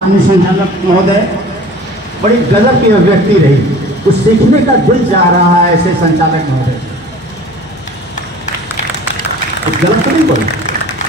संचालक महोदय बड़ी गजब की अभिव्यक्ति रही, कुछ सीखने का दिल चाह रहा है ऐसे संचालक महोदय। कुछ गलत तो नहीं बोला,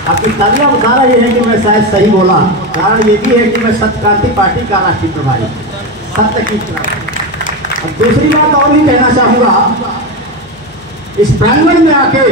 आपकी तालियां बता रही है कि मैं शायद सही बोला। कारण ये भी है कि मैं सत्य क्रांति पार्टी का राष्ट्रीय प्रभारी, सत्य की तरफ। और दूसरी बात और भी कहना चाहूंगा, इस प्रांगण में आके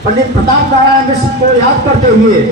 पंडित प्रताप नारायण मिश्र को याद करते हुए,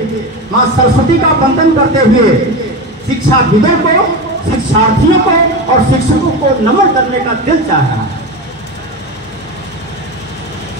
मां सरस्वती का वंदन करते हुए शिक्षाविदों को, शिक्षार्थियों को और शिक्षकों को नमन करने का दिल चाह रहा है।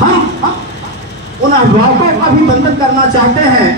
हम उन अभिभावकों का भी वंदन करना चाहते हैं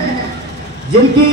जिनकी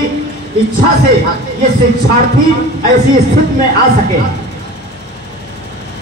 इच्छा से ये शिक्षार्थी ऐसी स्थिति में आ सके,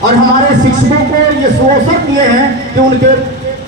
और हमारे शिक्षकों को ये सुअवसर दिए हैं कि उनके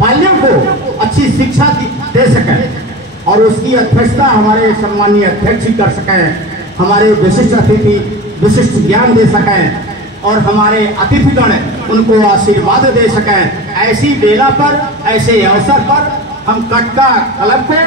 बाल्यों को अच्छी शिक्षा दे सकें, और उसकी अध्यक्षता हमारे सम्मानीय अध्यक्ष कर सकें। हमारे विशिष्ट अतिथि विशिष्ट ज्ञान दे सकें और हमारे अतिथिगण उनको आशीर्वाद दे सकें। ऐसी बेला पर, ऐसे अवसर पर हम कटका क्लब को,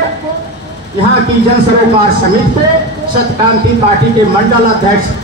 यहाँ की जन सरोकार समिति को, सत्य क्रांति पार्टी के मंडल अध्यक्ष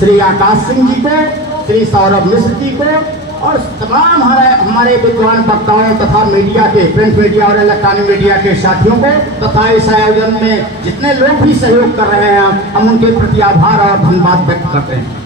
श्री आकाश सिंह जी को, श्री सौरभ मिश्र जी को और तमाम हमारे विद्वान वक्ताओं तथा मीडिया के, प्रिंट मीडिया और इलेक्ट्रॉनिक मीडिया के साथियों को तथा इस आयोजन में जितने लोग भी सहयोग कर रहे हैं, हम उनके प्रति आभार और धन्यवाद व्यक्त करते हैं।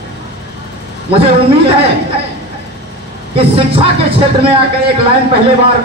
मुझे उम्मीद है कि शिक्षा के क्षेत्र में आकर एक लाइन पहले बार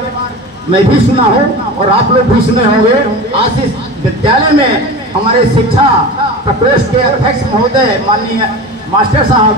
मैं भी सुना हूँ और आप लोग भी सुने होंगे। आज इस विद्यालय में हमारे शिक्षा प्रकोष्ठ के अध्यक्ष महोदय माननीय मास्टर साहब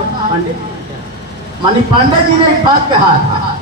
मानी पांडे जी ने एक बात कहा था,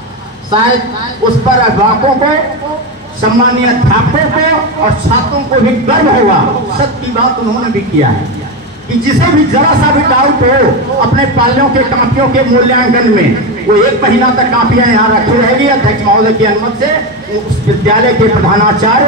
शायद उस पर अभिभावकों को, सम्मानीय अध्यापकों को और छात्रों को भी गर्व होगा। सत्य की बात उन्होंने भी किया है कि जिसे भी जरा सा भी डाउट हो अपने पालियों के कापियों के मूल्यांकन में, वो 1 महीना तक कापियां यहाँ रखी रहेगी अध्यक्ष महोदय की अनुमति से। उस विद्यालय के प्रधानाचार्य,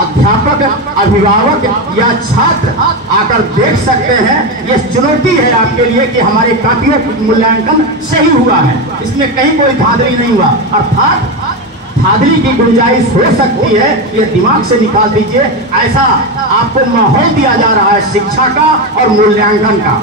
अध्यापक, अभिभावक या छात्र आकर देख सकते हैं। ये चुनौती है आपके लिए कि हमारे कापियों का मूल्यांकन सही हुआ है, इसमें कहीं कोई धांधली नहीं हुआ। अर्थात धांधली की गुंजाइश हो सकती है, ये दिमाग से निकाल दीजिए। ऐसा आपको माहौल दिया जा रहा है शिक्षा का और मूल्यांकन का।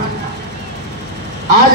आज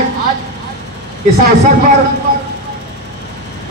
इस अवसर पर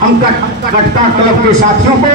हम कटका क्लब के साथियों को,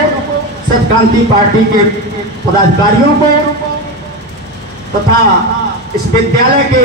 सत्य क्रांति पार्टी के पदाधिकारियों को तथा इस विद्यालय के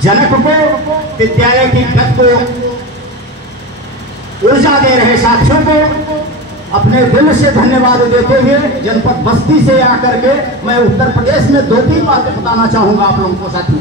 जनक को, विद्यालय की गत को ऊर्जा दे रहे साथियों को अपने दिल से धन्यवाद देते हुए, जनपद बस्ती से आकर के मैं उत्तर प्रदेश में 2-3 बातें बताना चाहूंगा आप लोगों को साथियों।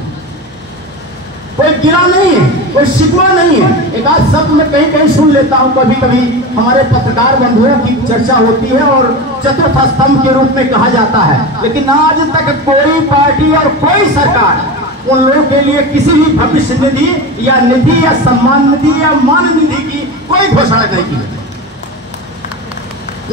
कोई गिरा नहीं है, कोई शिकवा नहीं है। एक आध शब्द में कहीं कहीं सुन लेता हूं, कभी कभी हमारे पत्रकार बंधुओं की चर्चा होती है और चतुर्थ स्तंभ के रूप में कहा जाता है, लेकिन आज तक कोई पार्टी और कोई सरकार उन लोगों के लिए किसी भी भविष्य निधि या निधि या सम्मान निधि या मान निधि की कोई घोषणा नहीं की।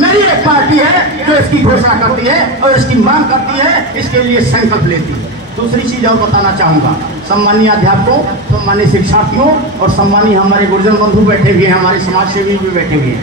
मेरी एक पार्टी है जो इसकी घोषणा करती है और इसकी मांग करती है, इसके लिए संकल्प लेती है। दूसरी चीज और बताना चाहूंगा, सम्मानीय अध्यापकों, सम्मानीय शिक्षार्थियों और सम्मानीय हमारे गुरुजन बंधु बैठे हुए हैं, हमारे समाज सेवी भी बैठे हुए हैं,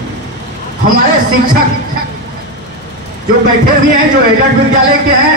हमारे शिक्षक जो बैठे हुए हैं, जो एडेड विद्यालय के हैं,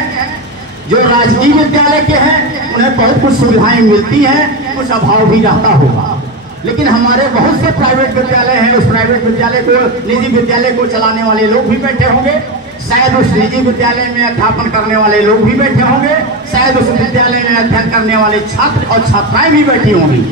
जो राजकीय विद्यालय के हैं, उन्हें बहुत कुछ सुविधाएं मिलती हैं, कुछ अभाव भी रहता होगा। लेकिन हमारे बहुत से प्राइवेट विद्यालय हैं, उस प्राइवेट विद्यालय को, निजी विद्यालय को चलाने वाले लोग भी बैठे होंगे, शायद उस निजी विद्यालय में अध्यापन करने वाले लोग भी बैठे होंगे, शायद उस विद्यालय में अध्ययन करने वाले छात्र और छात्राएं भी बैठी होंगी।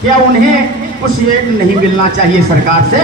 क्या उन्हें कुछ एड नहीं मिलना चाहिए सरकार से?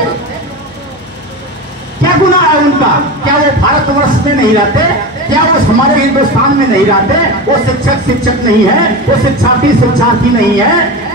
क्या गुनाह है उनका? क्या वो भारतवर्ष में नहीं रहते? क्या वो हमारे हिंदुस्तान में नहीं रहते? वो शिक्षक नहीं है, वो शिक्षार्थी नहीं है।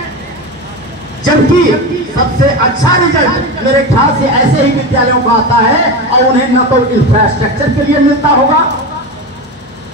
जबकि सबसे अच्छा रिजल्ट मेरे ख्याल से ऐसे ही विद्यालयों का आता है और उन्हें न तो इंफ्रास्ट्रक्चर के लिए मिलता होगा,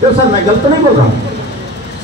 तो सर मैं गलत नहीं बोल रहा हूं,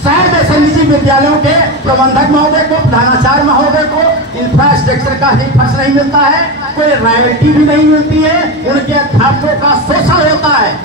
शायद ऐसे निजी विद्यालयों के प्रबंधक महोदय को, प्रधानाचार्य महोदय को इंफ्रास्ट्रक्चर का ही खर्च नहीं मिलता है, कोई रॉयल्टी भी नहीं मिलती है, उनके अध्यापकों का शोषण होता है।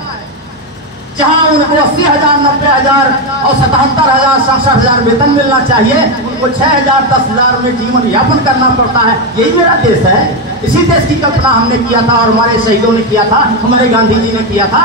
जहां उनको 80,000, 90,000 और 77,000, 67,000 वेतन मिलना चाहिए, उनको 6,000, 10,000 में जीवन यापन करना पड़ता है। यही मेरा देश है। इसी देश की कल्पना हमने किया था और हमारे शहीदों ने किया था, हमारे गांधी जी ने किया था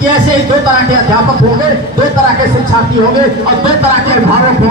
कि ऐसे ही 2 तरह के अध्यापक होंगे, 2 तरह के शिक्षार्थी होंगे और 2 तरह के अभिभावक होंगे।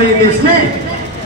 मेरे देश में।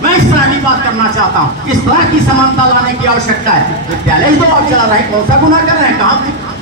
मैं इस तरह की बात करना चाहता हूँ, इस तरह की समानता लाने की आवश्यकता है। विद्यालय ही तो आप चला रहे हैं, कौन सा गुनाह कर रहे हैं?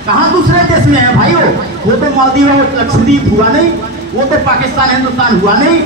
कहाँ दूसरे देश में है भाइयों? वो तो मालदीव और लक्षद्वीप हुआ नहीं, वो तो पाकिस्तान हिंदुस्तान हुआ नहीं।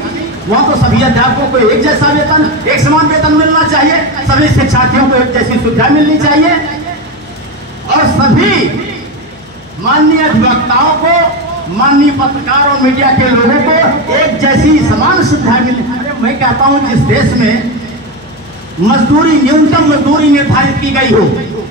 वहाँ तो सभी अध्यापकों को एक जैसा वेतन, एक समान वेतन मिलना चाहिए, सभी शिक्षार्थियों को एक जैसी सुविधा मिलनी चाहिए, और सभी माननीय अधिवक्ताओं को, माननीय पत्रकार और मीडिया के लोगों को एक जैसी समान सुविधा मिलनी। अरे मैं कहता हूँ, जिस देश में मजदूरी, न्यूनतम मजदूरी निर्धारित की गई हो,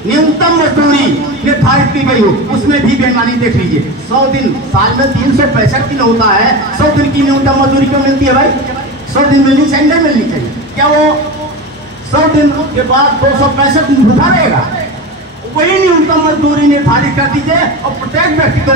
न्यूनतम मजदूरी निर्धारित की गई हो, उसमें भी बेईमानी देख लीजिए। 100 दिन, साल में 365 दिन होता है, 100 दिन की न्यूनतम मजदूरी क्यों मिलती है भाई? 100 दिन मिलनी चाहिए, नहीं मिलनी चाहिए? क्या वो 100 दिन के बाद 265 दिन भूखा रहेगा? वही न्यूनतम मजदूरी निर्धारित कर दीजिए, और प्रत्येक व्यक्ति को,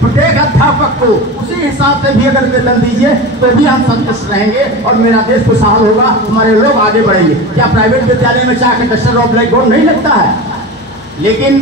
प्रत्येक अध्यापक को उसी हिसाब से भी अगर वेतन दीजिए तो भी हम संतुष्ट रहेंगे और मेरा देश खुशहाल होगा, हमारे लोग आगे बढ़ेंगे। क्या प्राइवेट विद्यालय में चाहे डस्टर और ब्लैक बोर्ड नहीं लगता है? लेकिन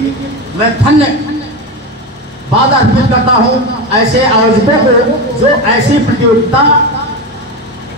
मैं धन्यवाद अर्पित करता हूँ ऐसे आयोजकों को जो ऐसी प्रतियोगिता,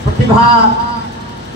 प्रतिभा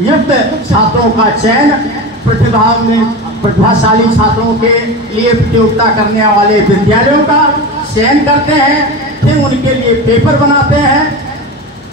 युक्त छात्रों का चयन, प्रतिभाशाली छात्रों के लिए प्रतियोगिता करने वाले विद्यालयों का चयन करते हैं, फिर उनके लिए पेपर बनाते हैं,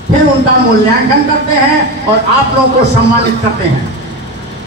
फिर उनका मूल्यांकन करते हैं और आप लोगों को सम्मानित करते हैं।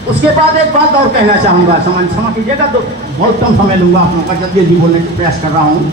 उसके बाद एक बात और कहना चाहूँगा, क्षमा कीजिएगा, तो बहुत कम समय लूँगा आप लोगों का, जल्दी जल्दी बोलने का प्रयास कर रहा हूँ,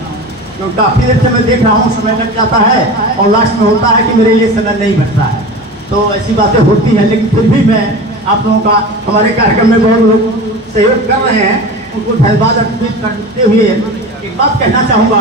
क्योंकि काफ़ी देर से मैं देख रहा हूँ समय लग जाता है और लास्ट में होता है कि मेरे लिए समय नहीं बचता है। तो ऐसी बातें होती हैं, लेकिन फिर भी मैं आप लोगों का, हमारे कार्यक्रम में बहुत लोग सहयोग कर रहे हैं, उनको धन्यवाद अर्पित करते हुए एक बात कहना चाहूँगा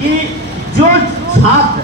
कि जो छात्र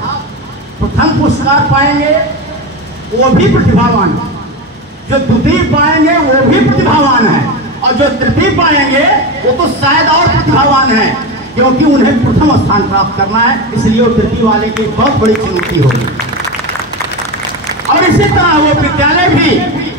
प्रथम पुरस्कार पाएंगे वो भी प्रतिभावान है, जो द्वितीय पाएंगे वो भी प्रतिभावान है, और जो तृतीय पाएंगे वो तो शायद और प्रतिभावान है, क्योंकि उन्हें प्रथम स्थान प्राप्त करना है, इसलिए वो तृतीय वाले की बहुत बड़ी चुनौती होगी। और इसी तरह वो विद्यालय भी,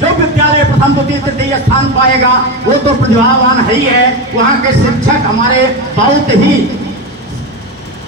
जो विद्यालय प्रथम द्वितीय तृतीय स्थान पाएगा वो तो प्रतिभावान है ही है। वहाँ के शिक्षक हमारे बहुत ही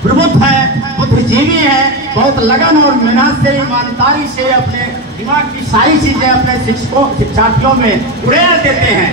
प्रबुद्ध है, बुद्धिजीवी है, बहुत लगन और मेहनत से, ईमानदारी से अपने दिमाग की सारी चीजें अपने शिक्षार्थियों में उड़ेल देते हैं,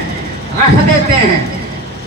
रख देते हैं।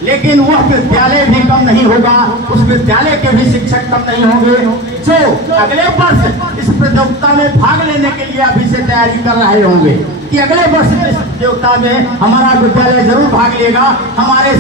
लेकिन वह विद्यालय भी कम नहीं होगा, उस विद्यालय के भी शिक्षक कम नहीं होंगे जो अगले वर्ष इस प्रतियोगिता में भाग लेने के लिए अभी से तैयारी कर रहे होंगे कि अगले वर्ष इस प्रतियोगिता में हमारा विद्यालय जरूर भाग लेगा। हमारे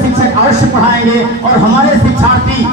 शिक्षक अवश्य पढ़ाएंगे और हमारे शिक्षार्थी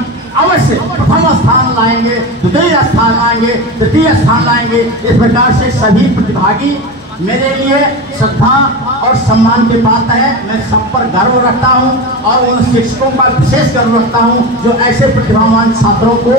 अवश्य प्रथम स्थान लाएंगे, द्वितीय स्थान लाएंगे, तृतीय स्थान लाएंगे। इस प्रकार से सभी प्रतिभागी मेरे लिए श्रद्धा और सम्मान के पात्र है। मैं सब पर गर्व रखता हूं और उन शिक्षकों का विशेष गर्व रखता हूं जो ऐसे प्रतिभावान छात्रों को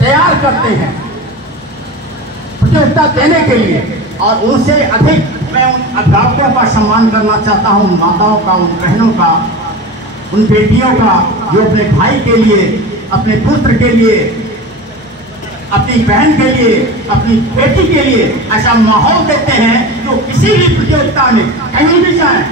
तैयार करते हैं प्रतियोगिता देने के लिए। और उनसे अधिक मैं उन अध्यापकों का सम्मान करना चाहता हूं, माताओं का, उन बहनों का, उन बेटियों का जो अपने भाई के लिए, अपने पुत्र के लिए, अपनी बहन के लिए, अपनी बेटी के लिए ऐसा माहौल देते हैं जो किसी भी प्रतियोगिता में कहीं भी जाएं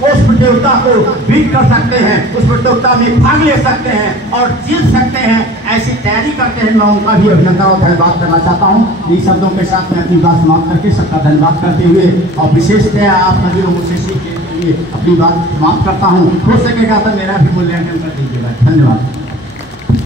वो उस प्रतियोगिता को बीट कर सकते हैं, उस प्रतियोगिता में भाग ले सकते हैं और जीत सकते हैं। ऐसी तैयारी करते हैं। मैं उनका भी अभिनंदन और धन्यवाद करना चाहता हूँ। इन शब्दों के साथ मैं अपनी बात समाप्त करके सबका धन्यवाद करते हुए और विशेषतः आप सभी लोगों से सीख के लिए अपनी बात समाप्त करता हूँ। हो सकेगा तो मेरा भी मूल्यांकन कर दीजिएगा। धन्यवाद।